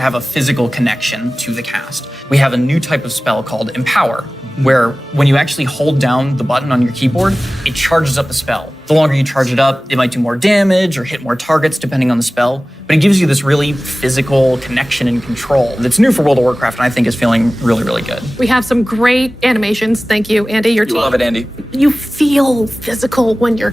have a physical connection to the cast. We have a new type of spell called Empower, where when you actually hold down the button on your keyboard, it charges up the spell. The longer you charge it up, it might do more damage or hit more targets depending on the spell, but it gives you this really physical connection and control that's new for World of Warcraft, and I think is feeling really, really good. We have some great animations. Thank you, Andy. Your team. Love it, Andy. You feel physical when you're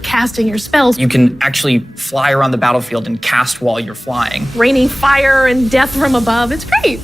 casting your spells. You can actually fly around the battlefield and cast while you're flying. Raining fire and death from above. It's great.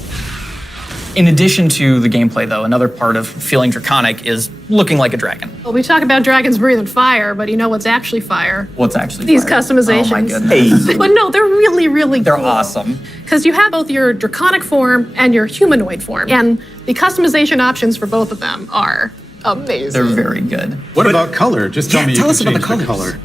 In addition to the gameplay, though, another part of feeling draconic is looking like a dragon. Well, we talk about dragons breathing fire, but you know what's actually fire? What's actually These fire? customizations. Oh my goodness. But no, they're really, really They're cool. awesome. Because you have both your draconic form and your humanoid form. And the customization options for both of them are amazing. They're very good. What about color? Just tell me you tell can us about the change color.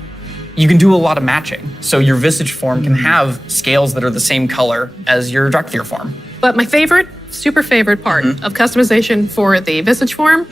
You can do a lot of matching. So your visage form can have scales that are the same color as your Drakthir form. But my favorite, super favorite part of customization for the visage form,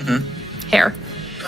hair.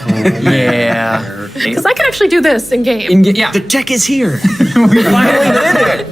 Yeah. Because I can actually do this in game. Yeah. The tech is here. We finally did it.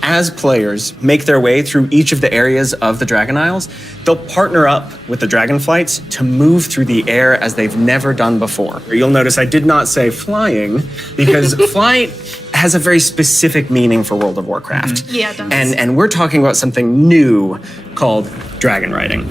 As players make their way through each of the areas of the Dragon Isles, they'll partner up with the Dragonflights to move through the air as they've never done before. You'll notice I did not say flying, because flight has a very specific meaning for World of Warcraft. Yeah, it does. And we're talking about something new called dragon riding.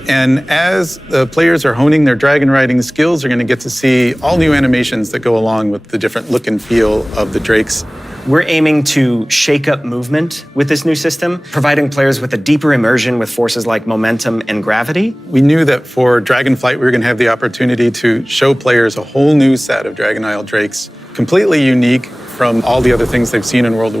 And as the players are honing their dragon riding skills, they're going to get to see all new animations that go along with the different look and feel of the drakes. We're aiming to shake up movement with this new system, providing players with a deeper immersion with forces like momentum and gravity. We knew that for Dragonflight, we were going to have the opportunity to show players a whole new set of Dragon Isle drakes, completely unique from all the other things they've seen in World of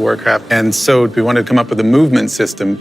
Warcraft. And so we wanted to come up with a movement system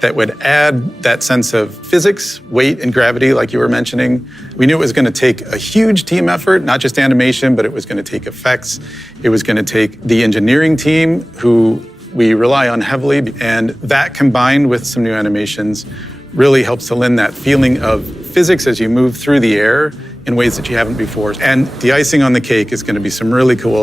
that would add that sense of physics, weight, and gravity, like you were mentioning. We knew it was going to take a huge team effort, not just animation, but it was going to take effects. It was going to take the engineering team, who we rely on heavily, and that combined with some new animations really helps to lend that feeling of physics as you move through the air in ways that you haven't before. And the icing on the cake is going to be some really cool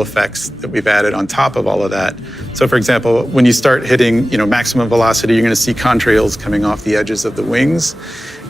effects that we've added on top of all of that. So for example, when you start hitting, maximum velocity, you're going to see contrails coming off the edges of the wings.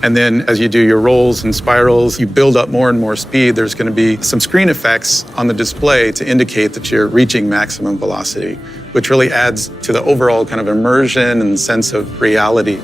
And then as you do your rolls and spirals, you build up more and more speed. There's going to be some screen effects on the display to indicate that you're reaching maximum velocity, which really adds to the overall kind of immersion and sense of reality.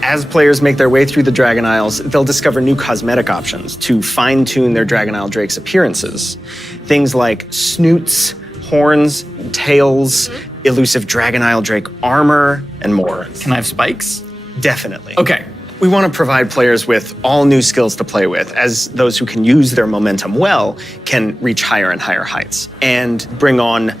As players make their way through the Dragon Isles, they'll discover new cosmetic options to fine-tune their Dragon Isle Drake's appearances. Things like snoots, horns, tails, elusive Dragon Isle Drake armor, and more. Can I have spikes? Definitely. Okay. We want to provide players with all new skills to play with, as those who can use their momentum well can reach higher and higher heights and bring on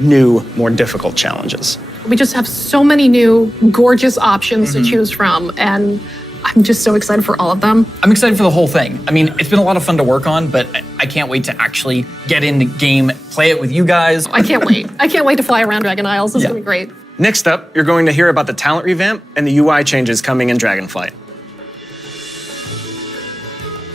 new, more difficult challenges. We just have so many new, gorgeous options to choose from, and I'm just so excited for all of them. I'm excited for the whole thing. I mean, it's been a lot of fun to work on, but I can't wait to actually get in the game, play it with you guys. I can't wait. I can't wait to fly around Dragon Isles. It's going to be great. Next up, you're going to hear about the talent revamp and the UI changes coming in Dragonflight.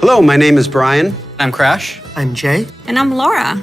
Hello, my name is Brian. I'm Crash. I'm Jay. And I'm Laura.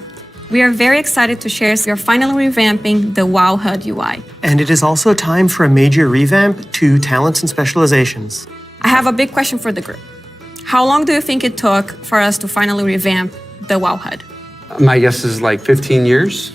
We are very excited to share we are finally revamping the WoW HUD UI. And it is also time for a major revamp to talents and specializations. I have a big question for the group. How long do you think it took for us to finally revamp the WoW HUD? My guess is like 15 years.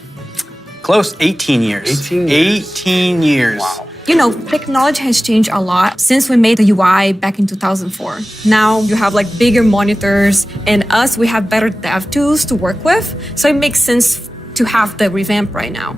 Close, 18 years. 18 years. Wow. You know, technology has changed a lot since we made the UI back in 2004. Now you have like bigger monitors, and we have better dev tools to work with. So it makes sense to have the revamp right now.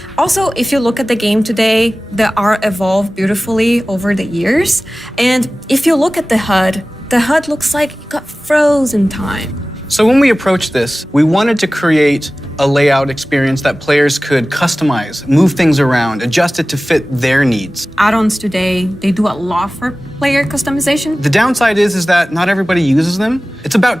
Also, if you look at the game today, the art evolved beautifully over the years. And if you look at the HUD looks like it got frozen time. So when we approached this, we wanted to create a layout experience that players could customize, move things around, adjust it to fit their needs. Add-ons today, they do a lot for player customization. The downside is that not everybody uses them. It's about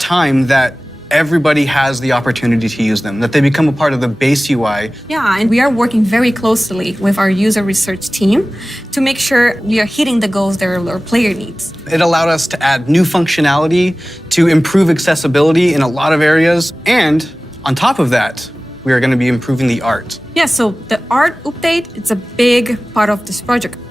time that everybody has the opportunity to use them, that they become a part of the base UI. Yeah, and we are working very closely with our user research team to make sure we are hitting the goals that our player needs. It allowed us to add new functionality, to improve accessibility in a lot of areas, and on top of that, we are going to be improving the art. Yeah, so the art update, it's a big part of this project.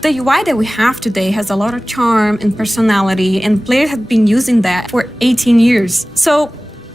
The UI that we have today has a lot of charm and personality, and players have been using that for 18 years. So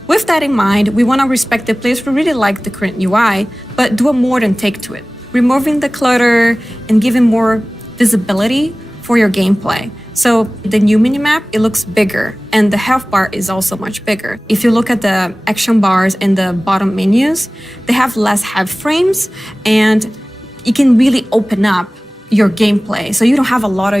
with that in mind, we want to respect the players who really like the current UI, but do a modern take to it, removing the clutter and giving more visibility for your gameplay. So the new minimap, it looks bigger, and the health bar is also much bigger. If you look at the action bars and the bottom menus, they have less head frames, and you can really open up your gameplay, so you don't have a lot of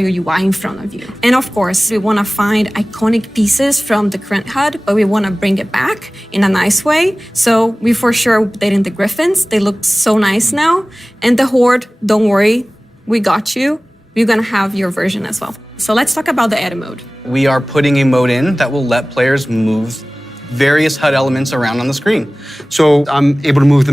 your UI in front of you. And of course, we want to find iconic pieces from the current HUD, but we want to bring it back in a nice way. So we for sure updating the Griffins. They look so nice now. And the Horde, don't worry, we got you. You're going to have your version as well. So let's talk about the edit mode. We are putting a mode in that will let players move various HUD elements around on the screen. So I'm able to move the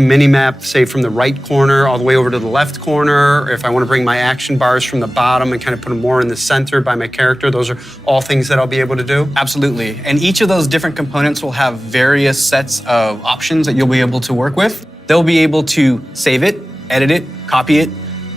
mini-map, say, from the right corner all the way over to the left corner. Or if I want to bring my action bars from the bottom and kind of put them more in the center by my character, those are all things that I'll be able to do? Absolutely. And each of those different components will have various sets of options that you'll be able to work with. They'll be able to save it, edit it, copy it,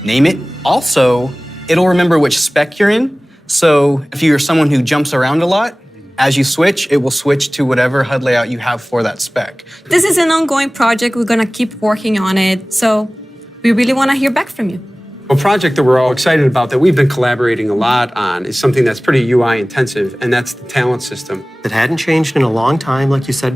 name it. Also, it'll remember which spec you're in. So if you're someone who jumps around a lot, as you switch, it will switch to whatever HUD layout you have for that spec. This is an ongoing project. We're going to keep working on it. So we really want to hear back from you. A project that we're all excited about that we've been collaborating a lot on is something that's pretty UI intensive, and that's the talent system. It hadn't changed in a long time, like you said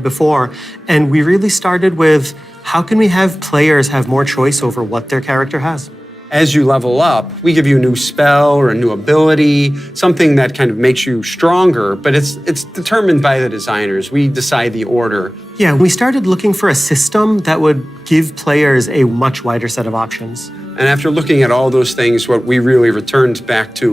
before. And we really started with, how can we have players have more choice over what their character has? As you level up, we give you a new spell or a new ability, something that kind of makes you stronger, but it's determined by the designers. We decide the order. Yeah, we started looking for a system that would give players a much wider set of options. And after looking at all those things, what we really returned back to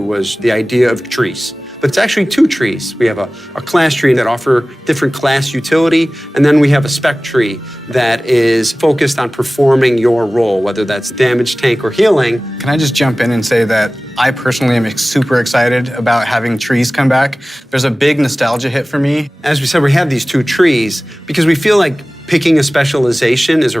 was the idea of trees. But it's actually two trees. We have a class tree that offer different class utility, and then we have a spec tree that is focused on performing your role, whether that's damage, tank, or healing. Can I just jump in and say that I personally am super excited about having trees come back. There's a big nostalgia hit for me. As we said, we have these two trees because we feel like picking a specialization is a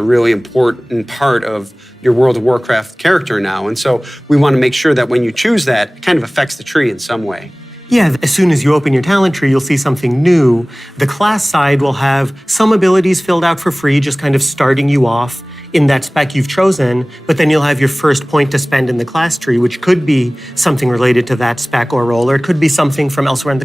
really important part of your World of Warcraft character now. And so we want to make sure that when you choose that, it kind of affects the tree in some way. Yeah, as soon as you open your talent tree, you'll see something new. The class side will have some abilities filled out for free, just kind of starting you off in that spec you've chosen, but then you'll have your first point to spend in the class tree, which could be something related to that spec or role, or it could be something from elsewhere in the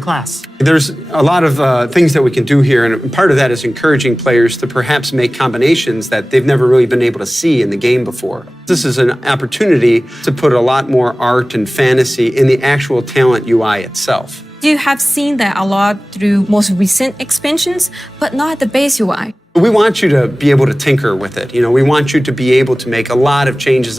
class. There's a lot of things that we can do here, and part of that is encouraging players to perhaps make combinations that they've never really been able to see in the game before. This is an opportunity to put a lot more art and fantasy in the actual talent UI itself. You have seen that a lot through most recent expansions, but not at the base UI. We want you to be able to tinker with it. We want you to be able to make a lot of changes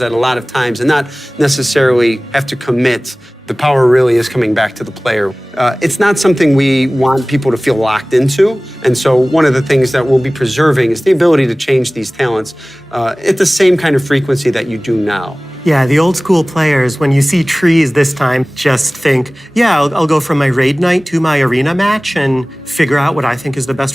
at a lot of times and not necessarily have to commit. The power really is coming back to the player. It's not something we want people to feel locked into. And so one of the things that we'll be preserving is the ability to change these talents at the same kind of frequency that you do now. Yeah, the old school players, when you see trees this time, just think, yeah, I'll go from my raid night to my arena match and figure out what I think is the best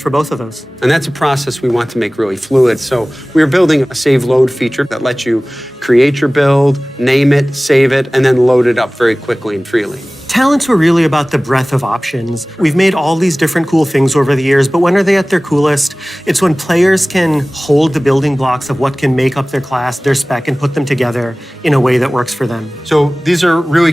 for both of those. And that's a process we want to make really fluid. So we're building a save load feature that lets you create your build, name it, save it, and then load it up very quickly and freely. Talents were really about the breadth of options. We've made all these different cool things over the years, but when are they at their coolest? It's when players can hold the building blocks of what can make up their class, their spec, and put them together in a way that works for them. So these are really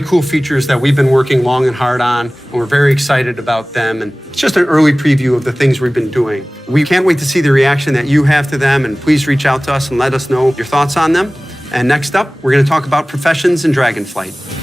cool features that we've been working long and hard on, and we're very excited about them. And it's just an early preview of the things we've been doing. We can't wait to see the reaction that you have to them, and please reach out to us and let us know your thoughts on them. And next up, we're going to talk about professions in Dragonflight.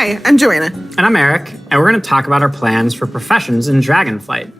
Hi, I'm Joanna. And I'm Eric, and we're going to talk about our plans for professions in Dragonflight.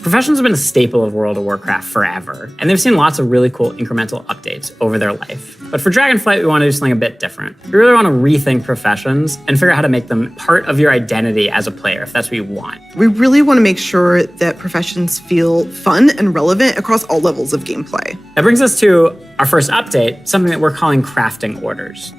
Professions have been a staple of World of Warcraft forever, and they've seen lots of really cool incremental updates over their life. But for Dragonflight, we want to do something a bit different. We really want to rethink professions and figure out how to make them part of your identity as a player, if that's what you want. We really want to make sure that professions feel fun and relevant across all levels of gameplay. That brings us to our first update, something that we're calling crafting orders.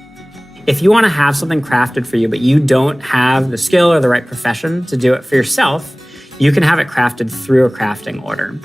If you want to have something crafted for you, but you don't have the skill or the right profession to do it for yourself, you can have it crafted through a crafting order.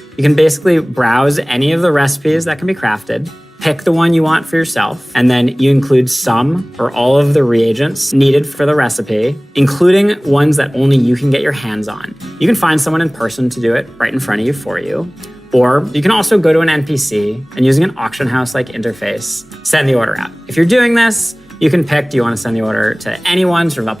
You can basically browse any of the recipes that can be crafted, pick the one you want for yourself, and then you include some or all of the reagents needed for the recipe, including ones that only you can get your hands on. You can find someone in person to do it right in front of you for you. Or you can also go to an NPC and using an auction house-like interface, send the order out. If you're doing this, you can pick, do you want to send the order to anyone, sort of a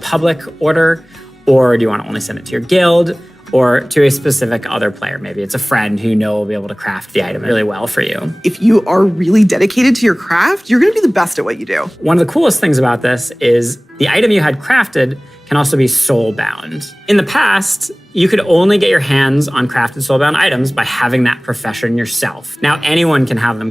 public order, or do you want to only send it to your guild or to a specific other player? Maybe it's a friend who you know will be able to craft the item really well for you. If you are really dedicated to your craft, you're going to be the best at what you do. One of the coolest things about this is the item you had crafted can also be soul-bound. In the past, you could only get your hands on crafted soul-bound items by having that profession yourself. Now anyone can have them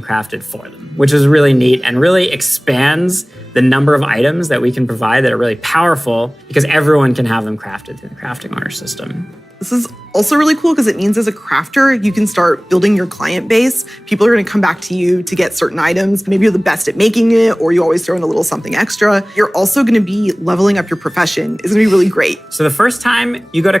crafted for them, which is really neat and really expands the number of items that we can provide that are really powerful because everyone can have them crafted through the crafting order system. This is also really cool because it means as a crafter, you can start building your client base. People are going to come back to you to get certain items. Maybe you're the best at making it, or you always throw in a little something extra. You're also going to be leveling up your profession. It's going to be really great. So the first time you go to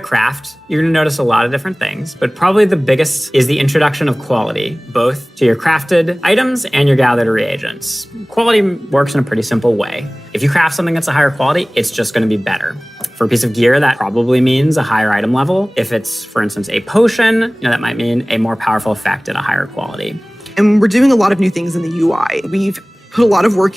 craft, you're going to notice a lot of different things, but probably the biggest is the introduction of quality, both to your crafted items and your gathered reagents. Quality works in a pretty simple way. If you craft something that's a higher quality, it's just going to be better. For a piece of gear, that probably means a higher item level. If it's, for instance, a potion, that might mean a more powerful effect at a higher quality. And we're doing a lot of new things in the UI. We've put a lot of work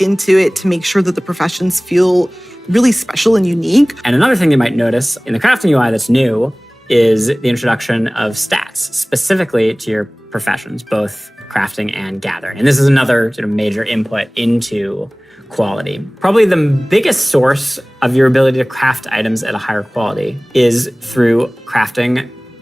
into it to make sure that the professions feel really special and unique. And another thing you might notice in the crafting UI that's new is the introduction of stats specifically to your professions, both crafting and gathering. And this is another sort of major input into quality. Probably the biggest source of your ability to craft items at a higher quality is through crafting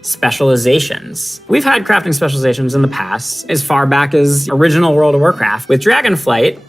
specializations. We've had crafting specializations in the past, as far back as original World of Warcraft. With Dragonflight,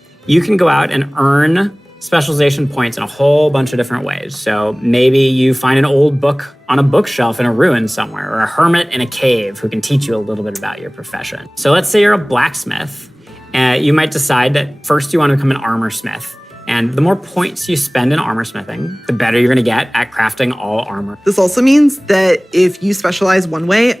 you can go out and earn specialization points in a whole bunch of different ways. So maybe you find an old book on a bookshelf in a ruin somewhere, or a hermit in a cave who can teach you a little bit about your profession. So let's say you're a blacksmith. You might decide that first you want to become an armor smith. And the more points you spend in armor smithing, the better you're going to get at crafting all armor. This also means that if you specialize one way,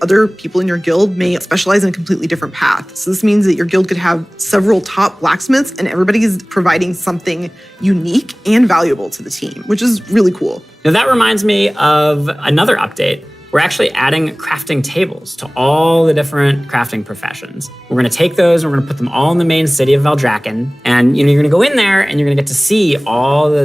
other people in your guild may specialize in a completely different path. So this means that your guild could have several top blacksmiths and everybody is providing something unique and valuable to the team, which is really cool. Now that reminds me of another update. We're actually adding crafting tables to all the different crafting professions. We're going to take those and we're going to put them all in the main city of Valdrakken. And you're going to go in there and you're going to get to see all the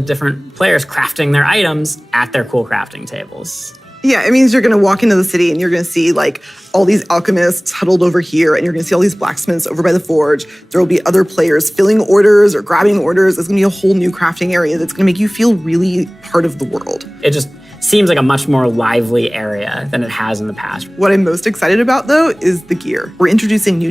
different players crafting their items at their cool crafting tables. Yeah, it means you're going to walk into the city and you're going to see like all these alchemists huddled over here, and you're going to see all these blacksmiths over by the forge. There will be other players filling orders or grabbing orders. It's going to be a whole new crafting area that's going to make you feel really part of the world. It just seems like a much more lively area than it has in the past. What I'm most excited about, though, is the gear. We're introducing new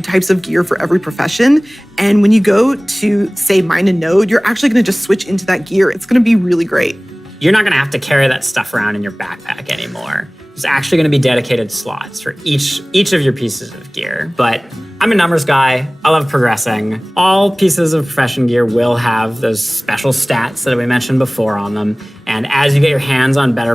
types of gear for every profession, and when you go to, say, mine a node, you're actually going to just switch into that gear. It's going to be really great. You're not going to have to carry that stuff around in your backpack anymore. There's actually going to be dedicated slots for each of your pieces of gear. But I'm a numbers guy. I love progressing. All pieces of profession gear will have those special stats that we mentioned before on them. And as you get your hands on better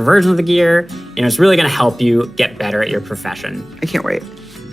versions of the gear, it's really going to help you get better at your profession. I can't wait.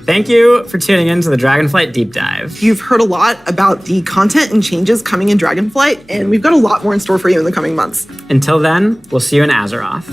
Thank you for tuning in to the Dragonflight Deep Dive. You've heard a lot about the content and changes coming in Dragonflight, and we've got a lot more in store for you in the coming months. Until then, we'll see you in Azeroth.